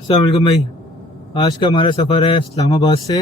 अस्सलाम वालेकुम भाई। आज का हमारा सफ़र है इस्लामाबाद से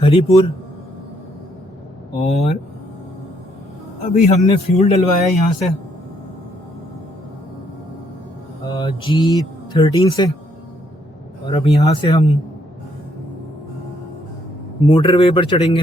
हरीपुर। और अभी हमने फ्यूल डलवाया है यहाँ से G13 से। और अब यहाँ से हम मोटरवे पर चढ़ेंगे।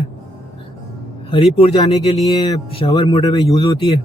हरीपुर जाने के लिए पेशावर मोटरवे यूज़ होती है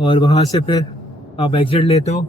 और वहाँ से फिर आप एग्जिट लेते हो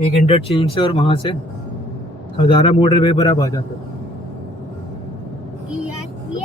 एक इंटरचेंज से और वहाँ से हज़ारा मोटरवे पर आप आ जाते हो।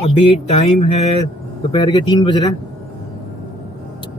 अभी टाइम है दोपहर के 3 बज रहे हैं।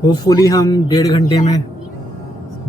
होपफुली हम 1.5 घंटे में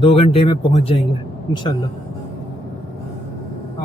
2 घंटे में पहुंच जाएंगे इंशाल्लाह।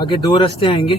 आगे 2 रास्ते आएंगे।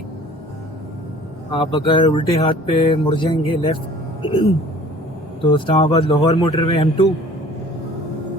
आप अगर उल्टे हाथ पे मुड़ जाएंगे लेफ्ट तो इस्लामाबाद लाहौर मोटरवे M2,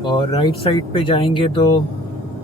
और राइट साइड पे जाएंगे तो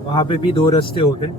वहाँ पे भी 2 रास्ते होते हैं।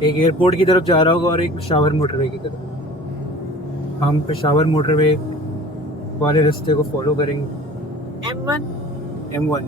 एक एयरपोर्ट की तरफ जा रहा होगा और एक पेशावर मोटरवे की तरफ। हम पेशावर मोटरवे वाले रास्ते को फॉलो करेंगे। M1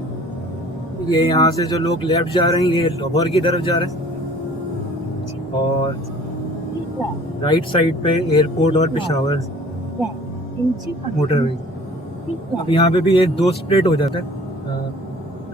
ये यहाँ से जो लोग लेफ्ट जा रहे हैं ये लाहौर की तरफ जा रहे हैं, और राइट साइड पे एयरपोर्ट और पेशावर मोटरवे। अब यहाँ पे भी ये 2 स्प्लिट हो जाता है।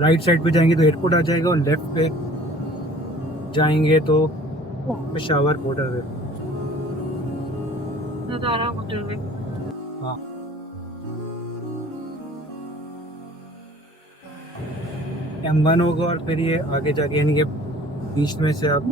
राइट साइड पे जाएंगे तो एयरपोर्ट आ जाएगा और लेफ्ट पे जाएंगे तो पेशावर मोटरवे। हाँ, M1 होगा और फिर ये आगे जाके यानी कि बीच में से आप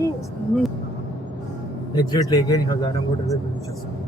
एग्जिट लेके हज़ारा मोटरवे पे चल सकते हैं।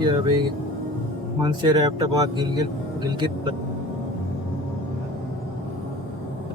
ये अभी मानसेर एबटाबाद गिलगित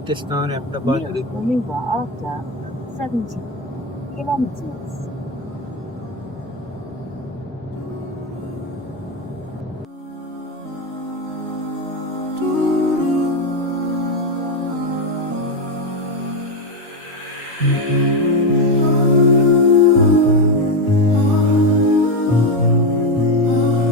बल्तिस्तान एबटाबाद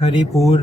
हरीपुर।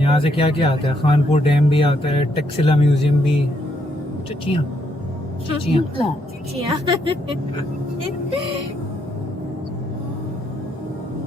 यहाँ से क्या क्या आता है? खानपुर डैम भी आता है, टक्सिला म्यूजियम भी। चचियाँ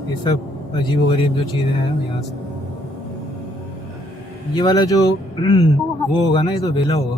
ये सब अजीब गरीब जो चीज़ें हैं यहाँ से। ये वाला जो वो होगा ना, ये तो वेला होगा।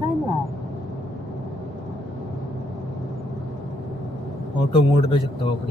ऑटो मोड पे चलता होगा।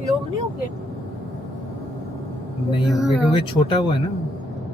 लोग नहीं होंगे। नहीं होंगे क्योंकि छोटा वो है ना,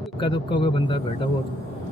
इक्का दुक्का कोई बंदा बैठा हुआ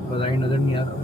बधाई नजर नहीं आ रहा।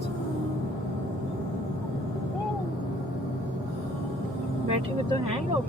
बैठे हुए तो हैं लोग।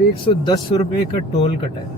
110 रुपये का टोल कटा है।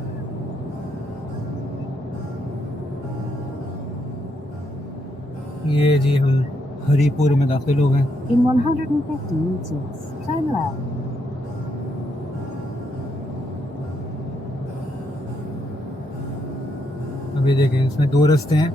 ये जी हम हरीपुर में दाखिल हो गए। In 150 meters, turn left. अभी देखें इसमें 2 रास्ते हैं,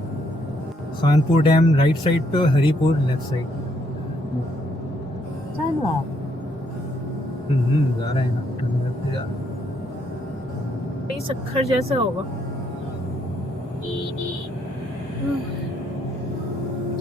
खानपुर डैम राइट साइड पे और Haripur left side. Turn left. जा रहे हैं ना, जा रहे हैं। ये सखर जैसा होगा।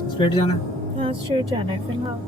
स्ट्रेट जाना है। हाँ, स्ट्रेट जाना है फिलहाल।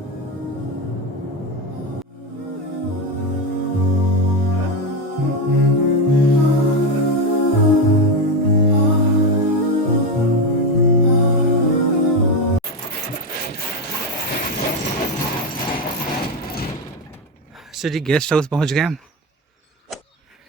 अच्छा जी, गेस्ट हाउस पहुंच गए हम।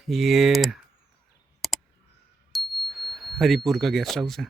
ये हरिपुर का गेस्ट हाउस है।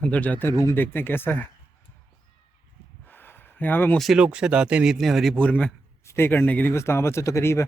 अंदर जाते हैं, रूम देखते हैं कैसा है। यहाँ पे मोस्टली लोग शायद आते नहीं इतने हरिपुर में स्टे करने के लिए, बस इस्लामाबाद से तो करीब है,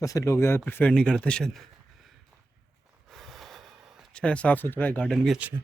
सबसे लोग ज़्यादा प्रेफर नहीं करते शायद। अच्छा है, साफ़ सुथरा है, गार्डन भी अच्छा है।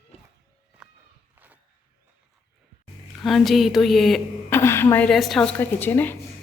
हाँ जी, तो ये हमारे रेस्ट हाउस का किचन है।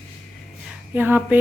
यहाँ पे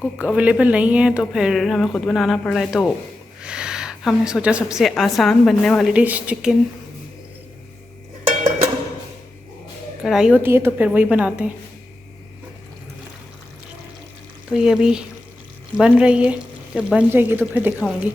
कुक अवेलेबल नहीं है तो फिर हमें ख़ुद बनाना पड़ा है। तो हमने सोचा सबसे आसान बनने वाली डिश चिकन कढ़ाई होती है तो फिर वही बनाते हैं। तो ये अभी बन रही है, जब बन जाएगी तो फिर दिखाऊंगी।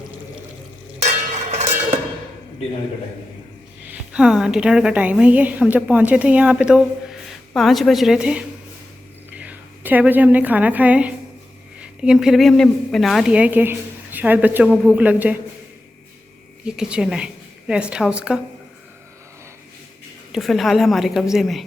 डिनर का टाइम। हाँ, डिनर का टाइम है ये। हम जब पहुँचे थे यहाँ पे तो 5 बज रहे थे। 6 बजे हमने खाना खाया है, लेकिन फिर भी हमने बना दिया है कि शायद बच्चों को भूख लग जाए। ये किचन है रेस्ट हाउस का, जो फ़िलहाल हमारे कब्ज़े में है।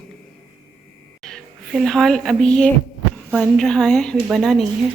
फ़िलहाल अभी ये बन रहा है, अभी बना नहीं है।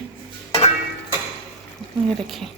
ये देखिए,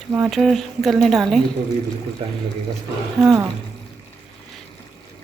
टमाटर गलने डालें। तो भी बिल्कुल टाइम लगेगा। हाँ,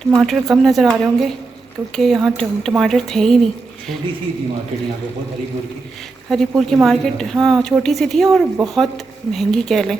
टमाटर कम नज़र आ रहे होंगे क्योंकि यहाँ टमाटर थे ही नहीं। छोटी सी थी मार्केट यहाँ पे बहुत, हरिपुर की मार्केट, हाँ छोटी सी थी और बहुत महंगी कह लें।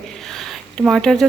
टमाटर जो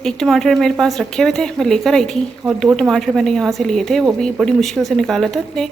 एक टमाटर मेरे पास रखे हुए थे, मैं लेकर आई थी, और 2 टमाटर मैंने यहाँ से लिए थे, वो भी बड़ी मुश्किल से निकाला था, इतने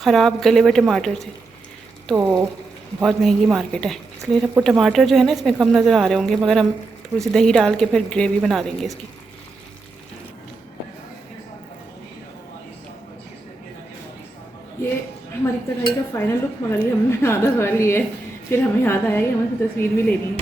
ख़राब गले हुए टमाटर थे। तो बहुत महंगी मार्केट है, इसलिए सबको टमाटर जो है ना इसमें कम नज़र आ रहे होंगे, मगर हम थोड़ी सी दही डाल के फिर ग्रेवी बना देंगे इसकी। ये हमारी कढ़ाई का फाइनल लुक, मगर ये हमने आधा खा लिया है, फिर हमें याद आया कि हमें तस्वीर भी लेनी है।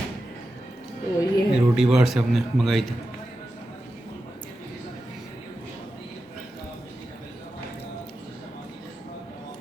तो ये है, रोटी बार से हमने मंगाई थी।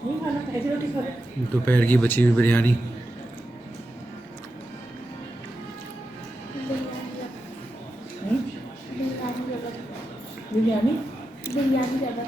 नहीं खाना, ऐसी रोटी खा लो। दोपहर की बची हुई बिरयानी। बिरयानी ज़्यादा।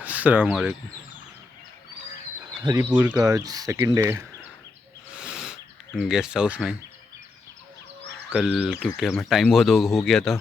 अस्सलाम वालेकुम। हरिपुर का आज सेकंड डे गेस्ट हाउस में। कल क्योंकि हमें टाइम बहुत हो गया था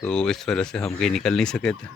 तो इस वजह से हम कहीं निकल नहीं सके थे।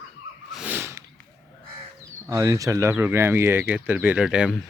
आज इंशाल्लाह प्रोग्राम ये है कि तरबेला डैम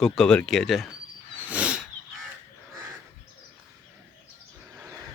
को कवर किया जाए।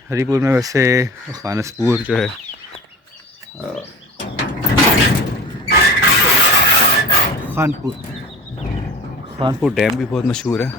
हरिपुर में वैसे खानसपुर जो है खानपुर डैम भी बहुत मशहूर है,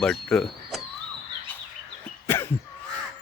बट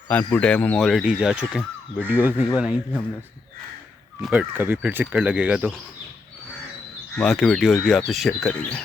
खानपुर डैम हम ऑलरेडी जा चुके हैं। वीडियोस नहीं बनाई थी हमने उसकी, बट कभी फिर चक्कर लगेगा तो वहाँ की वीडियोस भी आपसे शेयर करेंगे।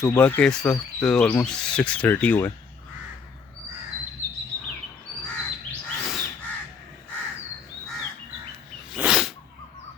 सुबह के इस वक्त ऑलमोस्ट 6:30 हुए।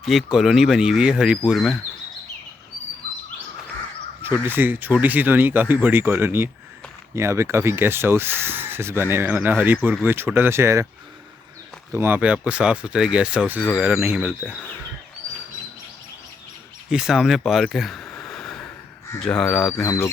ये एक कॉलोनी बनी हुई है हरिपुर में, छोटी सी तो नहीं, काफ़ी बड़ी कॉलोनी है। यहाँ पे काफ़ी गेस्ट हाउसेस बने हुए हैं, वरना हरिपुर कोई छोटा सा शहर है तो वहाँ पे आपको साफ़ सुथरे गेस्ट हाउसेस वगैरह नहीं मिलते। ये सामने पार्क है जहाँ रात में हम लोग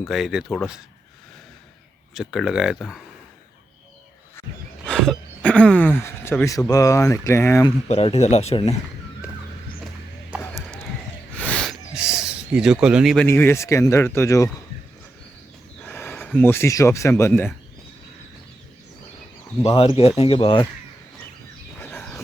गए थे, थोड़ा सा चक्कर लगाया था। अभी सुबह निकले हैं हम पराठे तलाश करने। ये जो कॉलोनी बनी हुई है इसके अंदर तो जो मोस्टली शॉप्स हैं बंद हैं। बाहर कह रहे हैं कि बाहर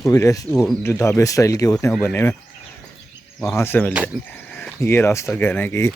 कोई वो जो ढाबे स्टाइल के होते हैं वो बने हुए, वहाँ से मिल जाएंगे। ये रास्ता कह रहे हैं कि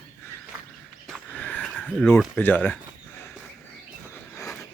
रोड पे जा रहा है,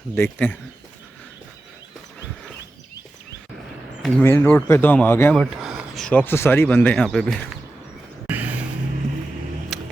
देखते हैं। मेन रोड पे तो हम आ गए हैं, बट शॉप तो सारी बंद है यहाँ पे भी।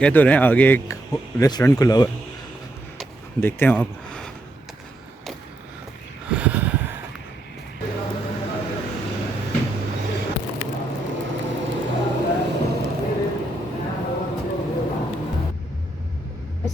कह तो रहे हैं आगे एक रेस्टोरेंट खुला हुआ है, देखते हैं वहाँ पर।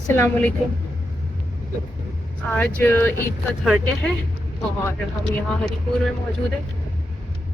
अस्सलाम वालेकुम। आज ईद का थर्सडे है और हम यहाँ हरीपुर में मौजूद हैं।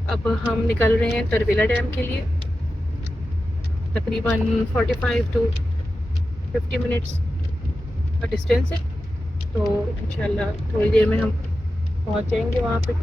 अब हम निकल रहे हैं तरबेला डैम के लिए। तकरीबन 45 टू 50 मिनट्स का डिस्टेंस है, तो इंशाल्लाह थोड़ी देर में हम पहुँच जाएंगे वहाँ पे।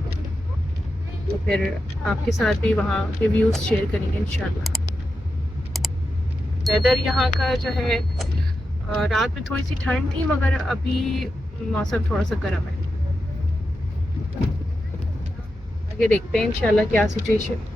तो फिर आपके साथ भी वहाँ के व्यूज़ शेयर करेंगे इंशाल्लाह। वेदर यहाँ का जो है, रात में थोड़ी सी ठंड थी मगर अभी मौसम थोड़ा सा गर्म है। आगे देखते हैं इंशाल्लाह क्या सिचुएशन।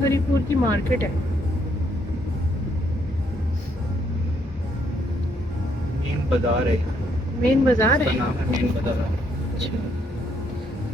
हरीपुर की मार्केट है। मेन बाजार है, मेन बाजार इसका है। नाम है मेन बाजार। अच्छा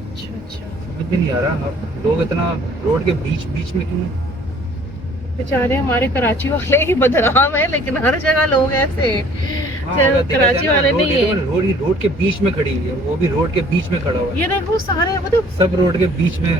अच्छा अच्छा। समझ भी नहीं आ रहा अब लोग इतना रोड के बीच बीच में क्यों? बेचारे हमारे कराची वाले ही बदनाम है, लेकिन हर जगह लोग ऐसे। हाँ, चलो, अगर देखा कराची जाए ना, वाले रोड नहीं ये है। तो रोड के बीच में खड़ी हुई है, वो भी रोड के बीच में खड़ा हुआ है। ये देखो सारे मतलब सब रोड के बीच में।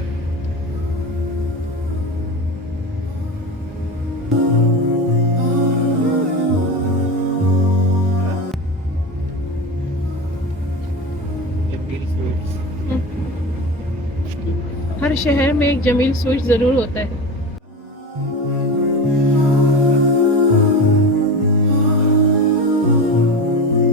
हर शहर में एक जमील स्वीट जरूर होता है।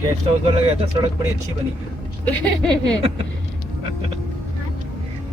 गेस्ट हाउस वाला गया था, सड़क बड़ी अच्छी बनी है।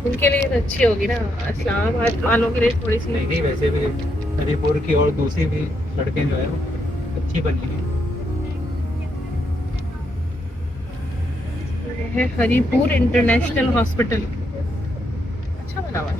उनके लिए तो अच्छी होगी ना, इस्लामाबाद वालों के लिए थोड़ी सी। नहीं नहीं, वैसे भी हरीपुर की और दूसरी भी सड़कें जो है वो अच्छी बनी है। ये है हरीपुर इंटरनेशनल हॉस्पिटल। अच्छा बना हुआ है,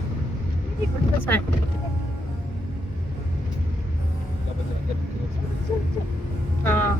अच्छा सा है। हाँ,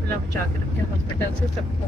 खुला बचा के रखे हॉस्पिटल से सबको।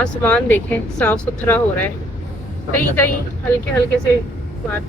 आसमान देखें, साफ सुथरा हो रहा है। कहीं कहीं हल्के हल्के से बात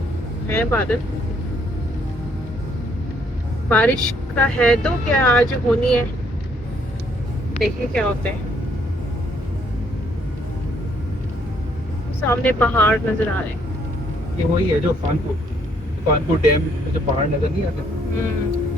है, बादल। बारिश का है तो क्या आज होनी है, देखिए क्या होता है। सामने पहाड़ नजर आ रहे हैं। ये वही है जो कानपुर डैम में जो पहाड़ नजर नहीं आते,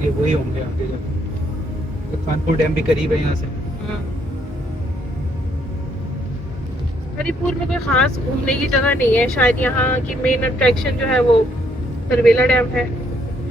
ये वही होंगे आगे जाके। तो कानपुर डैम भी करीब है यहाँ से। हरीपुर में कोई खास घूमने की जगह नहीं है। शायद यहाँ की मेन अट्रैक्शन जो है वो तरबेला डैम है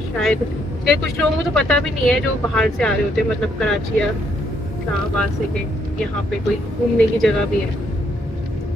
शायद। ये कुछ लोगों को तो पता भी नहीं है जो बाहर से आ रहे होते हैं, मतलब कराची या इस्लामाबाद से, के यहाँ पे कोई घूमने की जगह भी है।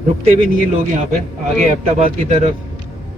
रुकते भी नहीं है लोग यहाँ पे, आगे एबटाबाद की तरफ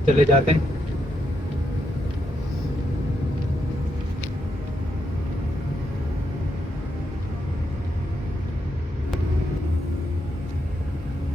चले जाते हैं।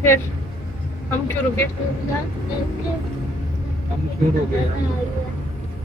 फिर हम क्यों रुके? हम क्यों रुक गए?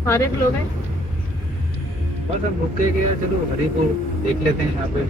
सारे लोग हैं। बस हम रुक के गए, चलो हरीपुर देख लेते हैं। यहाँ पे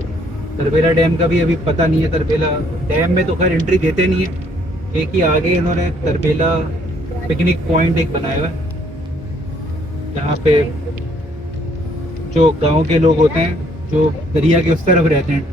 तरबेला डैम का भी अभी पता नहीं है। तरबेला डैम में तो खैर एंट्री देते नहीं है। एक ही आगे इन्होंने तरबेला पिकनिक पॉइंट एक बनाया हुआ है, जहाँ पे जो गांव के लोग होते हैं जो दरिया के उस तरफ रहते हैं,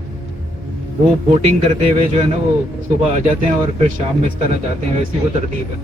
वो बोटिंग करते हुए जो है ना, वो सुबह आ जाते हैं और फिर शाम में इस तरह जाते हैं। वैसी वो तरतीब है।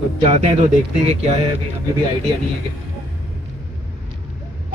तो जाते हैं तो देखते हैं कि क्या है। अभी हमें भी आइडिया नहीं है कि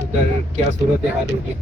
उधर क्या सूरत हाल होगी।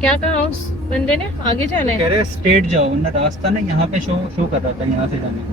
क्या कहा उस बंदे ने, आगे जाना कह है? रहे स्ट्रेट जाओ, वरना रास्ता ना यहाँ पे शो कर रहा था यहाँ से जाने को।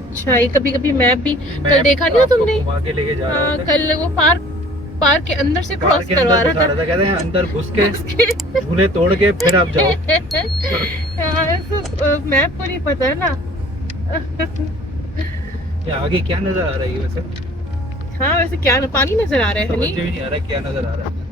अच्छा, ये कभी कभी मैप भी कल मैं देखा नहीं था आपको तुमने? घुमा के लेके जा रहा हाँ, था। कल वो पार्क के अंदर से कार क्रॉस के करवा अंदर रहा घुसा था। कहते हैं अंदर घुस के झूले तोड़ के फिर आप जाओ। मैप को नहीं पता है ना। ये आगे क्या नजर आ रही है वैसे? हाँ, वैसे क्या पानी नजर आ रहा है समझ हनी? में नहीं आ रहा क्या नजर आ रहा है।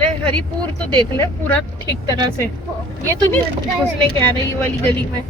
पहले हरिपुर तो देख ले पूरा ठीक तरह से। ये तो नहीं घुसने कह रही वाली गली में।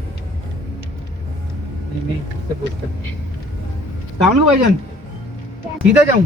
नहीं इससे पूछते सामने भाईजान सीधा जाऊं।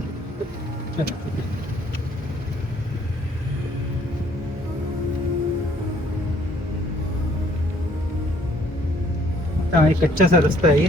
हाँ ये कच्चा सा रास्ता है ये।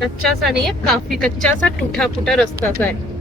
कच्चा सा नहीं है, काफी कच्चा सा टूटा फूटा रास्ता सा है।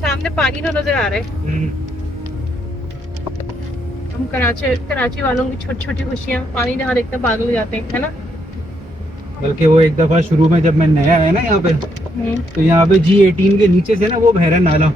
सामने पानी तो नजर आ रहा है। हम कराची वालों की छोटी छोटी खुशियां पानी जहाँ देखते हैं पागल हो जाते हैं, है ना। बल्कि वो एक दफा शुरू में जब मैं नया आया ना यहाँ पे, तो यहाँ पे G18 के नीचे से ना वो बह रहा है नाला।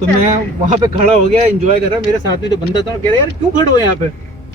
तो मैं वहाँ पे खड़ा हो गया, एंजॉय कर रहा। मेरे साथ में जो बंदा था कह रहा यार क्यों खड़े हो यहाँ पे।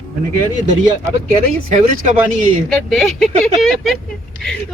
मैंने कहा यार ये दरिया, अबे कह रहा है ये सेवरेज का पानी है ये।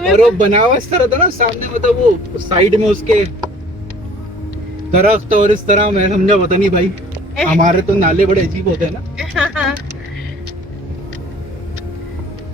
और वो बना हुआ इस तरह था ना सामने, मतलब वो साइड में उसके दरख्त और इस तरह। मैं समझा पता नहीं भाई, हमारे तो नाले बड़े अजीब होते हैं ना।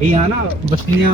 यहाँ ना मछलियाँ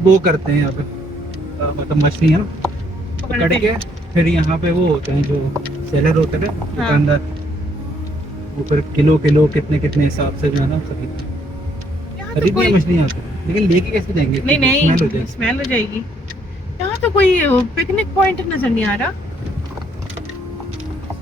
वो करते हैं यहाँ पे, मतलब मछलियाँ पकड़ के फिर यहाँ पे वो होते हैं जो सेलर होते हैं दुकानदार, वो फिर किलो कितने कितने हिसाब से जो है ना खरीदनी मछलियाँ आती है। लेकिन लेके कैसे जाएंगे? नहीं स्मेल हो जाएगी। यहाँ तो कोई पिकनिक पॉइंट नजर नहीं आ रहा।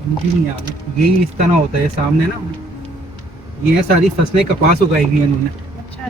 समझ नहीं आ रहा। यही इस तरह होता है सामने ना, ये सारी फसलें कपास उगाई हुई है इन्होंने। अच्छा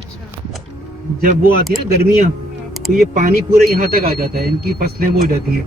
जब वो आती है ना गर्मियाँ, तो ये पानी पूरे यहाँ तक आ जाता है, इनकी फसलें वो हो जाती हैं।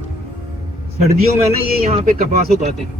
सर्दियों में ना ये यहाँ पे कपास उगाते हैं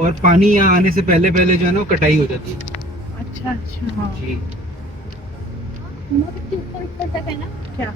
और पानी यहाँ आने से पहले पहले जो है ना वो कटाई हो जाती है। अच्छा हाँ। जी ऊपर तक है ना क्या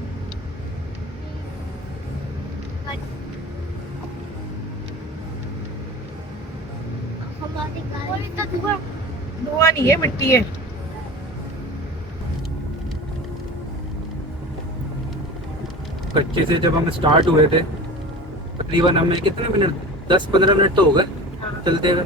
हमारी गाड़ी का धुआं धुआं नहीं है, मिट्टी है। कच्चे से जब हम स्टार्ट हुए थे, तकरीबन हमें कितने मिनट, 10-15 मिनट तो हो गए चलते हुए।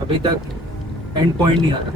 अभी तक एंड पॉइंट नहीं आ रहा।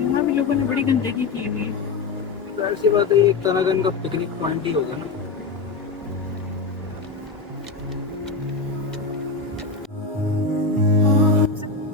यहाँ भी लोगों ने बड़ी गंदगी की हुई है। जाहिर सी बात है ये एक तरह का इनका पिकनिक पॉइंट ही होगा ना।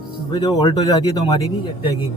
सुबह जो ऑल्टो जाती है तो हमारी नहीं जाएगी।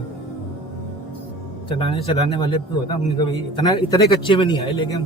चलाने वाले भी होता, हमने कभी इतने कच्चे में नहीं आए, लेकिन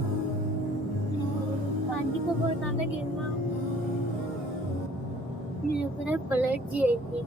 पानी को बहुत ज्यादा गिरना ये पूरा पलट जाएगी।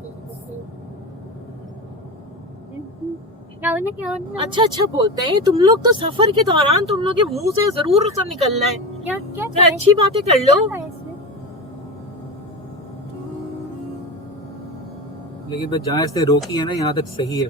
अच्छा बोलते हैं तुम लोग तो सफर के दौरान तुम लोग के मुंह से जरूर सा निकलना है। क्या तो अच्छी बातें कर लो। लेकिन बस जहाँ से रोकी है ना यहाँ तक सही है।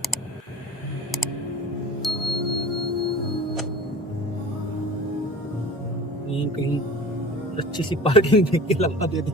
कहीं अच्छी सी पार्किंग देख के लगा दे दी।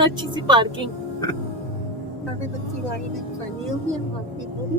अच्छी सी पार्किंग। अभी बच्ची गाड़ी में खानी होगी हम आपकी पूरी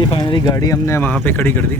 ये फाइनली गाड़ी हमने वहाँ पे खड़ी कर दी।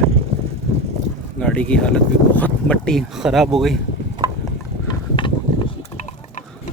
गाड़ी की हालत भी बहुत मट्टी ख़राब हो गई।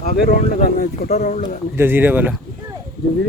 आगे राउंड लगाना है, छोटा राउंड लगाना है। जजीरे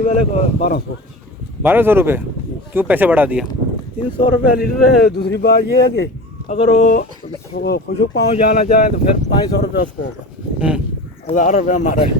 वाला का 1200 रुपये क्यों पैसे बढ़ा दिया? 300 रुपये लीटर है। दूसरी बात ये है कि अगर वो खुशबू पाँव जाना चाहे तो फिर 500 रुपये उसको होगा। 1000 रुपये हमारा है।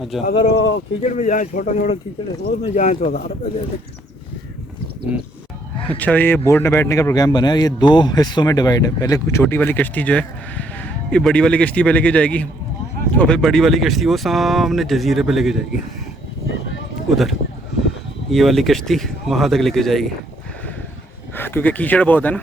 अच्छा, अगर वो कीचड़ में जाए, छोटा कीचड़ है उसमें जाए तो 1000 रुपये दे दें। अच्छा, ये बोट में बैठने का प्रोग्राम बना है। ये 2 हिस्सों में डिवाइड है। पहले छोटी वाली कश्ती जो है, ये बड़ी वाली कश्ती पे लेके जाएगी और फिर बड़ी वाली कश्ती वो सामने जजीरे पे लेके जाएगी। उधर ये वाली कश्ती वहाँ तक लेके जाएगी, क्योंकि कीचड़ बहुत है ना,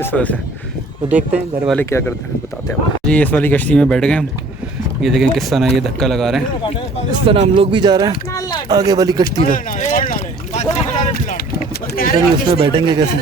इस वजह से। तो देखते हैं घर वाले क्या करते हैं, बताते हैं जी। इस वाली कश्ती में बैठ गए हम। ये देखें किस तरह ये धक्का लगा रहे हैं। इस तरह हम लोग भी जा रहे हैं आगे वाली कश्ती तक। उसमें बैठेंगे कैसे?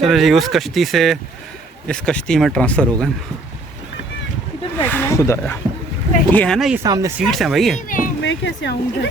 चलो जी, उस कश्ती से इस कश्ती में ट्रांसफ़र हो गए। इधर बैठना है। खुद आया, ये है ना, ये सामने सीट्स हैं भाई, ये मैं कैसे आऊँ उधर?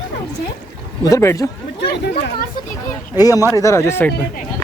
उधर बैठ जाओ। बच्चों उधर जाओ। यही हमारे इधर आ जाओ साइड पे।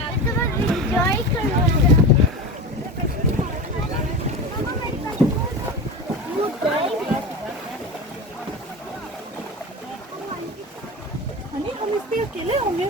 हम इस पे अकेले होंगे?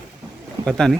पता नहीं।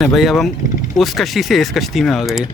नहीं भाई, अब हम उस कश्ती से इस कश्ती में आ गए।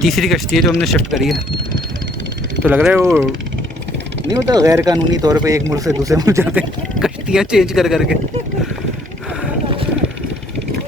तीसरी कश्ती है जो हमने शिफ्ट करी है। तो लग रहा है वो नहीं होता, गैर कानूनी तौर पे एक मुल्क से दूसरे मुल्क जाते हैं कश्तियाँ चेंज कर करके।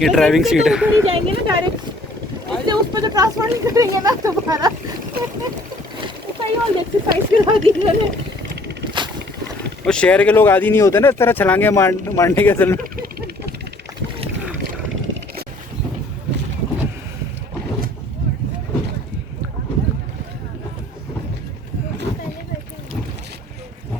ये ड्राइविंग सीट है। उधर ही जाएंगे ना डायरेक्ट, इससे उस पर तो ट्रांसफर नहीं करेंगे ना दोबारा। सही और एक्सरसाइज करा दी मैंने। वो शहर के लोग आदी नहीं होते ना इस तरह छलांगे मारने के असल में।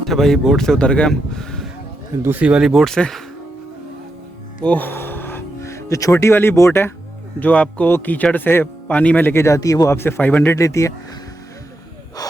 अच्छा भाई, बोट से उतर गए हम दूसरी वाली बोट से। ओह, जो छोटी वाली बोट है जो आपको कीचड़ से पानी में लेके जाती है वो आपसे 500 लेती है,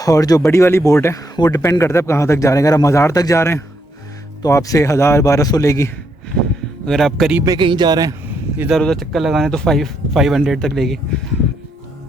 और जो बड़ी वाली बोट है वो डिपेंड करता है आप कहाँ तक जा रहे हैं। अगर आप मज़ार तक जा रहे हैं तो आपसे 1000-1200 लेगी। अगर आप करीब में कहीं जा रहे हैं इधर उधर चक्कर लगाने तो 500 तक लेगी।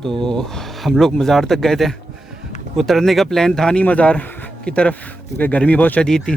तो हम लोग मज़ार तक गए थे। उतरने का प्लान था नहीं मज़ार की तरफ क्योंकि गर्मी बहुत शदीद थी,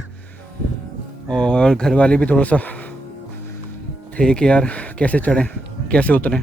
और घर वाले भी थोड़ा सा थे कि यार कैसे चढ़ें कैसे उतरें।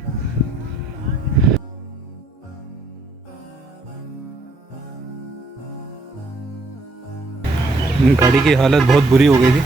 गाड़ी की हालत बहुत बुरी हो गई थी,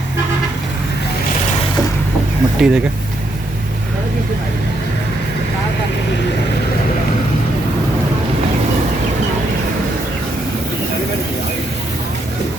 मिट्टी देखे।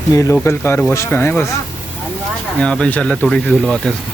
ये लोकल कार वॉश पे आए बस, यहाँ पे इंशाल्लाह थोड़ी सी धुलवाते हैं उसको।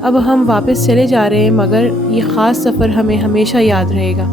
अब हम वापस चले जा रहे हैं, मगर ये ख़ास सफ़र हमें हमेशा याद रहेगा।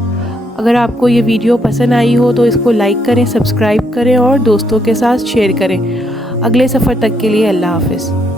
अगर आपको ये वीडियो पसंद आई हो तो इसको लाइक करें, सब्सक्राइब करें और दोस्तों के साथ शेयर करें। अगले सफ़र तक के लिए अल्लाह हाफ़िज़।